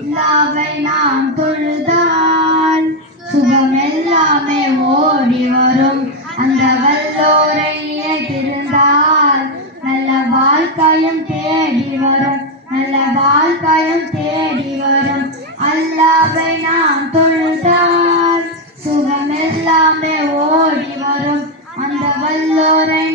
அல்லாஹ்வை நாம் தொழுதால் சுகம் எல்லாமே ஓடி வரும். அந்த வல்லோரை நினைத்திருந்தால் நல்ல வாழ்க்கையும் தேடி வரும். நல்ல வாழ்க்கையும் தேடி வரும். அல்லாஹ்வை நாம் தொழுதால் சுகம் எல்லாமே ஓடி வரும். அந்த வல்லோரை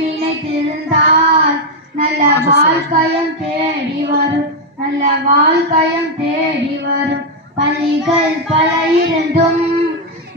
நினைத்திருந்தால் நல்ல வாழ்க்கையும் தேடி வரும். நல்ல வாழ்க்கையும் தேடி வரும். பள்ளிகள் பல இருந்தும்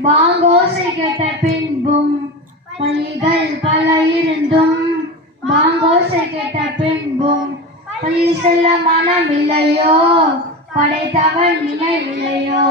பாங்கோசை கேட்ட பின்பும் பள்ளிகள் பல இருந்தும் பாங்கோசை கேட்ட பின்பும் பள்ளி செல்ல மனமில்லையோ, படைத்தவன் நினைவில்லையோ.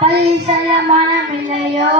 பள்ளி செல்ல மனமில்லையோ,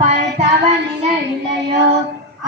படைத்தவன் நினைவில்லையோ.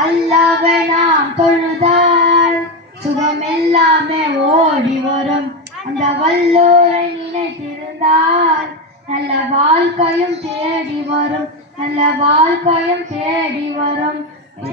அல்லாஹ்வை நாம் தொழுதால் சுகம் எல்லாமே ஓடி வரும். அந்த வல்லோரை நினைத்திருந்தால் நல்ல வாழ்க்கையும் தேடி வரும். நல்ல வாழ்க்கையும் தேடி வரும்.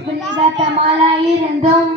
நிகாத்தமல இருந்தும்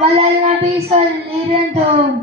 வளல் நபி சொல்லிருந்தும்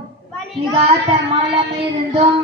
நிகாத்தமலம் இருந்தும்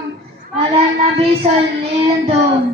வளல் நபி சொல்லிருந்தும்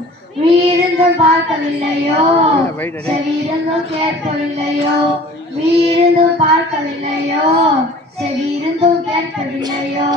வீருந்தும் பார்க்கவில்லையோ, செவியிருந்தும் கேட்கவில்லையோ. வீருந்தும் பார்க்கவில்லையோ, செவியிருந்தும் கேட்கவில்லையோ.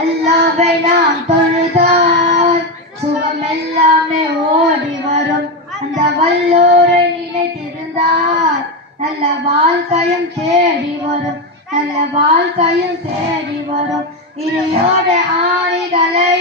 அல்லாஹ்வை நாம் தொழுதால் சுகம் எல்லாமே ஓடி வரும். அந்த வல்லோரை நினைத்திருந்தால் நல்ல வாழ்க்கையும் தேடி வரும். நல்ல வாழ்க்கையும் தேடி வரும். இறையோட ஆணிகளை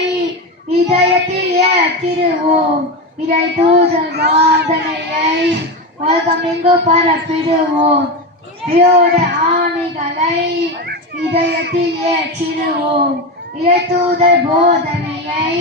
இதயத்தில் ஏற்றிடுவோம். இறை தூதர் வாதனையை உலகமெங்கு பரப்பிடுவோம். இறையோட ஆணிகளை இதயத்தில் ஏற்றிடுவோம். இறை தூதர் போதனையை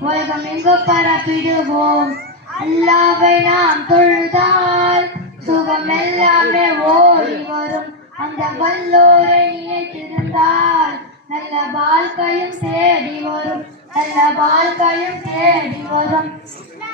உலகமெங்கு பரப்பிடுவோம். அல்லாஹ்வை நாம் தொழுதால் சுகம் எல்லாமே ஓடி வரும். அந்த வல்லோரை நினைத்திருந்தால் நல்ல வாழ்க்கையும் தேடி வரும். நல்ல வாழ்க்கையும் தேடி வரும்.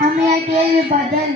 நம்மைய கேள்வி பதில்.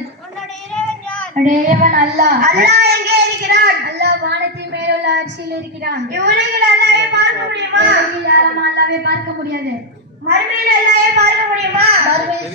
இறைவன் அல்லாஹ். அல்லாஹ் எங்கே இருக்கிறான்? அல்லாஹ் வானத்தின் மேலுள்ள அரிசியில் இருக்கிறான். இவ்வுலகில் அல்லாஹ்வை பார்க்க முடியுமா? யாரும் அல்லாஹ்வை பார்க்க முடியாது. மறுமையில் அல்லாஹ்வை பார்க்க முடியுமா? மறுமையில்